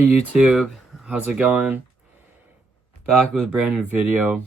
Hey YouTube, how's it going? Back with a brand new video.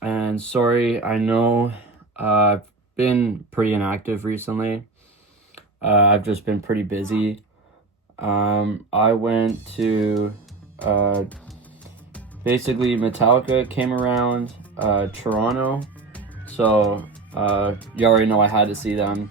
And sorry, I know I've been pretty inactive recently. I've just been pretty busy. I went to basically Metallica came around Toronto, so you already know I had to see them,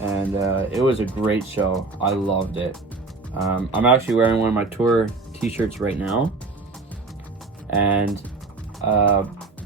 and it was a great show. I loved it. I'm actually wearing one of my tour t-shirts right now, and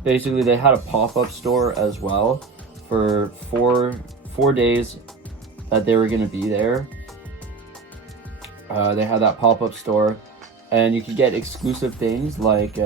basically they had a pop-up store as well for four days that they were going to be there. They had that pop-up store, and you could get exclusive things like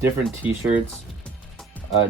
different t-shirts,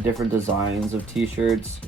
different designs of t-shirts,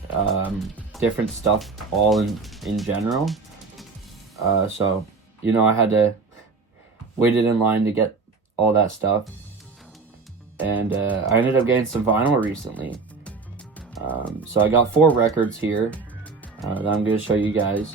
different stuff all in general. So you know, I had to waited in line to get all that stuff, and I ended up getting some vinyl recently. So I got 4 records here that I'm going to show you guys,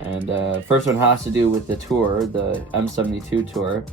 and first one has to do with the tour, the M72 tour.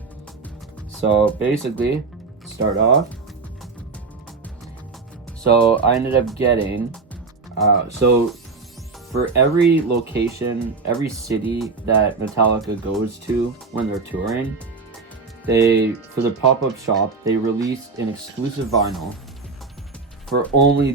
So basically, start off. So I ended up getting for every location, every city that Metallica goes to when they're touring, for the pop-up shop, they release an exclusive vinyl for only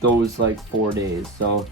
those 4 days. So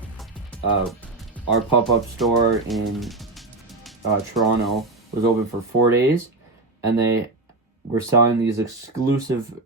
our pop-up store in Toronto was open for 4 days, and they were selling these exclusive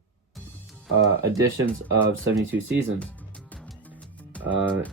editions of 72 Seasons.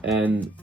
And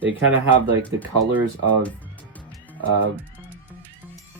they kind of have the colors of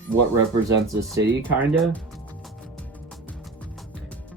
what represents the city, kind of.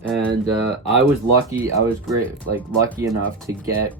And I was lucky enough to get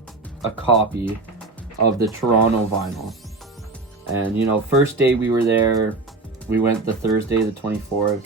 a copy of the Toronto vinyl. And you know, first day we were there, we went the Thursday the 24th,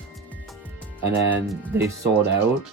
and then they sold out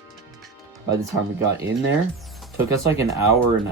by the time we got in there. Took us an hour and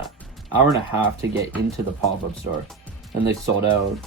a half to get into the pop-up store, and they sold out.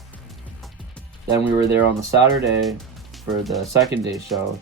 Then we were there on the Saturday for the second day show,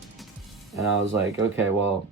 and I was like, okay, well,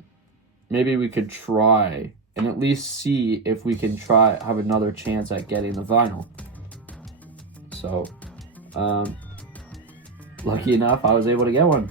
maybe we could try and at least see if we can have another chance at getting the vinyl. So lucky enough, I was able to get one.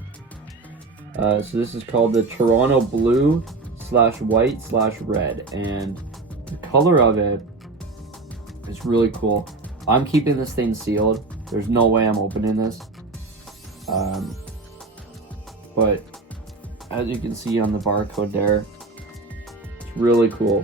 So this is called the Toronto Blue /White/Red, and the color of it is really cool. I'm keeping this thing sealed. There's no way I'm opening this. But as you can see on the barcode there, it's really cool.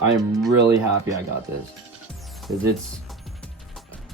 I am really happy I got this, because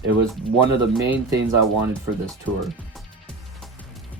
it was one of the main things I wanted for this tour,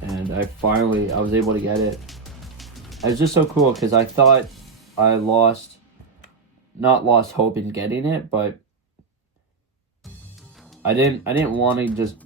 and I was able to get it. It was just so cool, because I thought I not lost hope in getting it, but I didn't want to just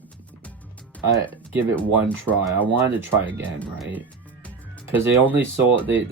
give it one try. I wanted to try again, right? Because they sold the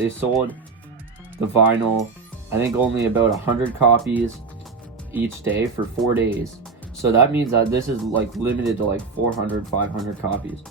vinyl, I think only about 100 copies each day for 4 days. So that means that this is limited to 400, 500 copies,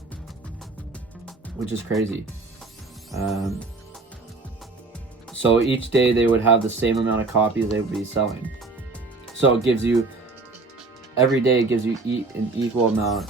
which is crazy. So each day they would have the same amount of copies they would be selling. So every day it gives you an equal amount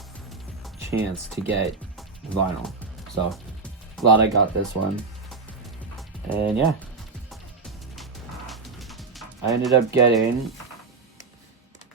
chance to get vinyl. So glad I got this one. And yeah, I ended up getting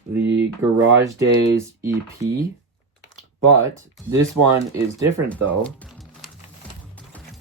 the Garage Days EP, but this one is different though.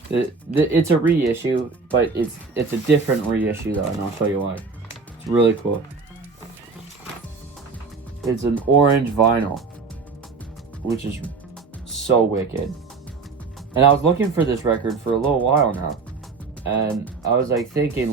It's a reissue, but it's a different reissue though, and I'll show you why. It's really cool. It's an orange vinyl, which is so wicked. And I was looking for this record for a little while now, and I was thinking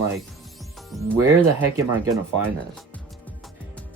where the heck am I gonna find this?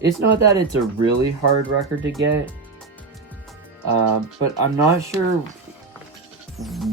It's not that it's a really hard record to get, but I'm not sure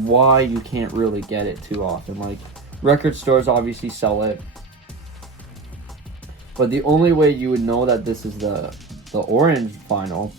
why you can't really get it too often. Record stores obviously sell it, but the only way you would know that this is the orange vinyl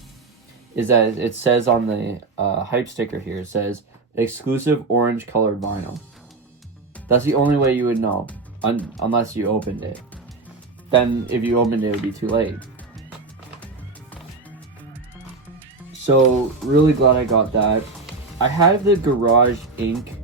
is that it says on the hype sticker here, it says exclusive orange colored vinyl. That's the only way you would know, unless you opened it. Then if you opened it, it would be too late. So really glad I got that. I have the Garage Inc.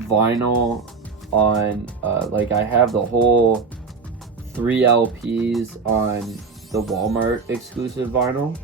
vinyl on, like I have the whole 3 LPs on the Walmart exclusive vinyl.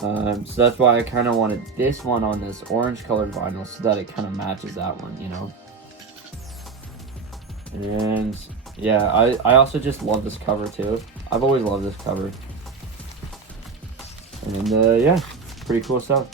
So that's why I kind of wanted this one on this orange colored vinyl so that it kind of matches that one, you know. And yeah, I also just love this cover too. I've always loved this cover. And yeah, pretty cool stuff.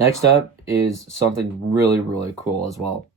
Next up is something really, really cool as well.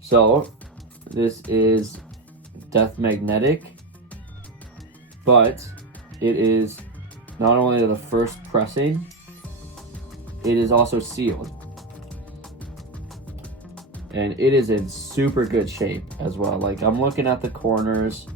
So this is Death Magnetic, but it is not only the first pressing, it is also sealed. And it is in super good shape as well. Like, I'm looking at the corners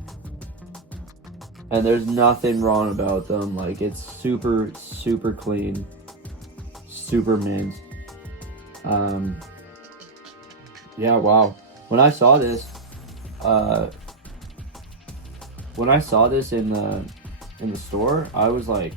and there's nothing wrong about them. Like, it's super, super clean, super mint. Yeah, wow. When I saw this in the store, I was like,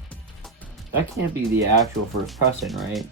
that can't be the actual first pressing, right?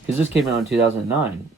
Because this came out in 2009.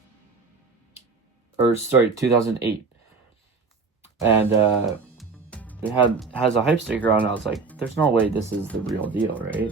Or sorry, 2008. And it has a hype sticker on it. I was like, there's no way this is the real deal, right?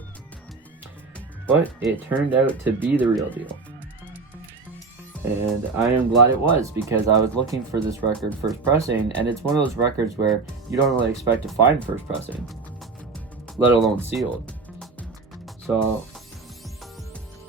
But it turned out to be the real deal. And I am glad it was, because I was looking for this record first pressing, and it's one of those records where you don't really expect to find first pressing, let alone sealed. So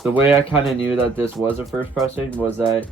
the way I kind of knew that this was a first pressing was that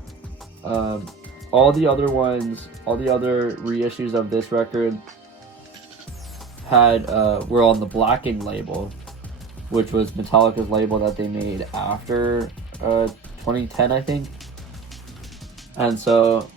all the other reissues of this record were on the Blackened label, which was Metallica's label that they made after 2010, I think. And so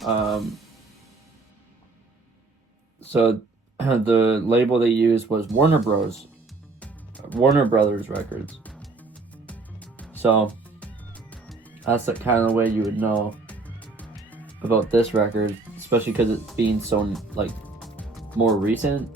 the label they used was Warner Brothers Records. So that's the kind of the way you would know about this record, especially because it's being so like more recent.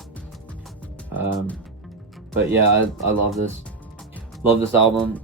But yeah, I love this album.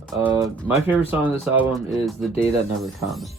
My favorite song on this album is The Day That Never Comes.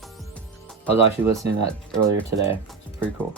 I was actually listening to that earlier today. It's pretty cool.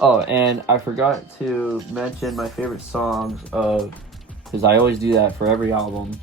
Oh, and I forgot to mention my favorite songs because I always do that for every album.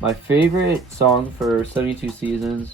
My favorite song for 72 Seasons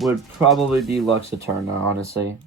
would probably be Lux Eterna, honestly.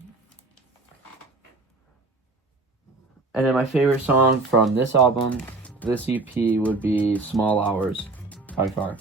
And then my favorite song from this album, this EP, would be Small Hours by far.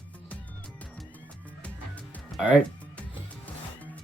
Alright.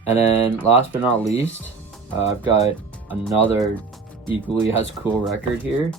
And then last but not least, I've got another equally as cool record here.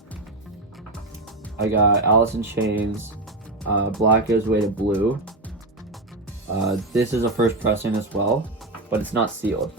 I got Alice in Chains, Black Goes Way to Blue. This is a first pressing as well, but it's not sealed.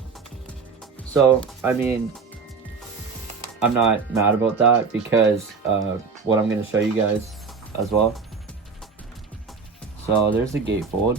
So, I mean, I'm not mad about that because what I'm going to show you guys as well. So there's the gatefold.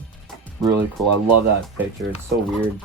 Really cool. I love that picture. It's so weird.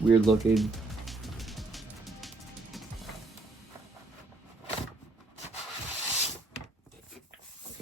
Weird looking.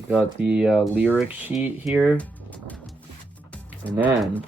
Got the lyric sheet here. And then,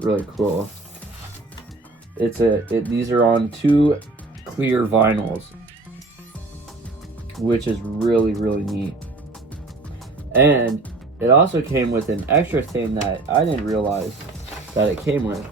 really cool. These are on 2 clear vinyls, which is really, really neat. And it also came with an extra thing that I didn't realize that it came with.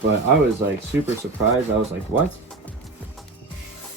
But I was like super surprised. I was like, what?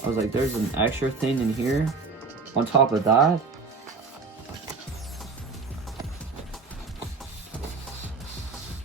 I was like, there's an extra thing in here on top of that?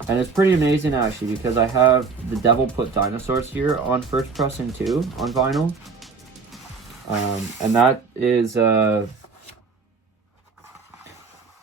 And it's pretty amazing actually, because I have The Devil Put Dinosaurs here on first pressing too, on vinyl. And that is,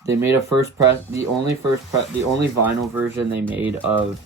they made a first press, the only vinyl version they made of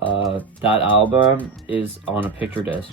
that album is on a picture disc.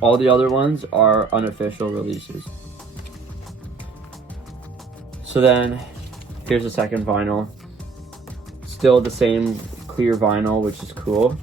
All the other ones are unofficial releases. So then, here's the second vinyl. Still the same clear vinyl, which is cool.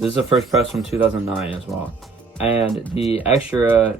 This is a first press from 2009 as well. And the extra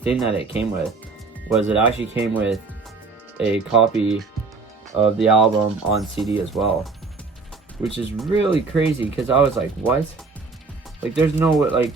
thing that it came with was it actually came with a copy of the album on CD as well, which is really crazy because I was like, what? Like, there's no, like,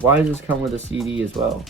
why does this come with a CD as well?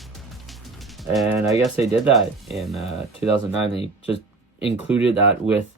And I guess they did that in 2009. They just included that with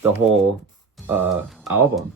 the whole album.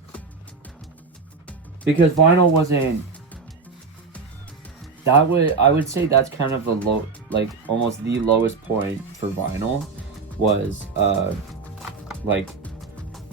Because vinyl wasn't... I would say that's kind of the low, like, almost the lowest point for vinyl was, like,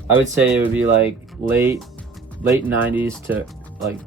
I would say it would be, like, late 90s to, like,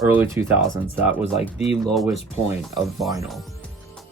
early 2000s. That was, like, the lowest point of vinyl.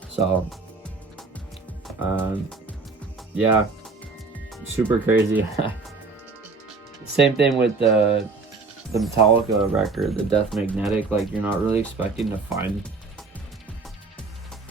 So, yeah, super crazy. Same thing with the Metallica record, the Death Magnetic. Like, you're not really expecting to find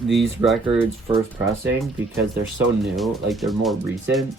these records first pressing because they're so new, like, they're more recent,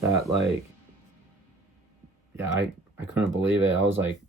that, like, yeah, I couldn't believe it. I was like,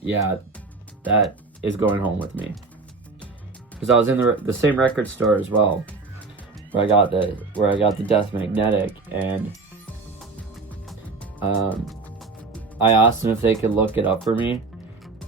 yeah, that is going home with me. Because I was in the same record store as well, where I got the Death Magnetic, and I asked them if they could look it up for me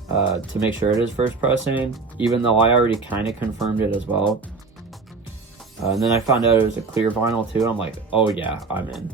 to make sure it is first pressing, even though I already kind of confirmed it as well. And then I found out it was a clear vinyl too. I'm like, oh yeah, I'm in.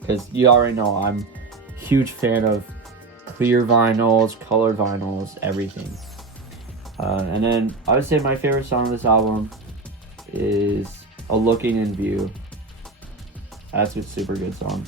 Because you already know I'm a huge fan of clear vinyls, colored vinyls, everything. And then I would say my favorite song of this album is A Looking in View. That's a super good song.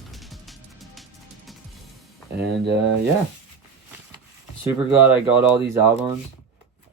And yeah, super glad I got all these albums.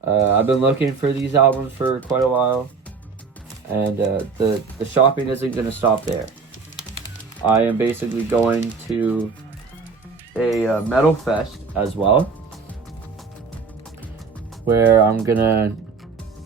I've been looking for these albums for quite a while, and the shopping isn't going to stop there. I am basically going to a metal fest as well, where I'm gonna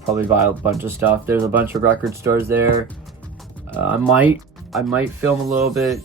probably buy a bunch of stuff. There's a bunch of record stores there. I might film a little bit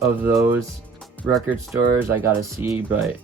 of those record stores. I gotta see, but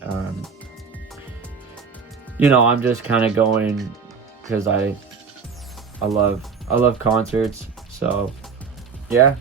you know, I'm just kind of going because I love concerts. So yeah,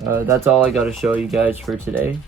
that's all I got to show you guys for today.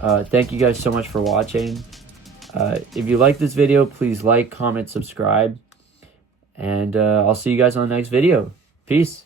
Thank you guys so much for watching. If you like this video, please like, comment, subscribe, and I'll see you guys on the next video. Peace.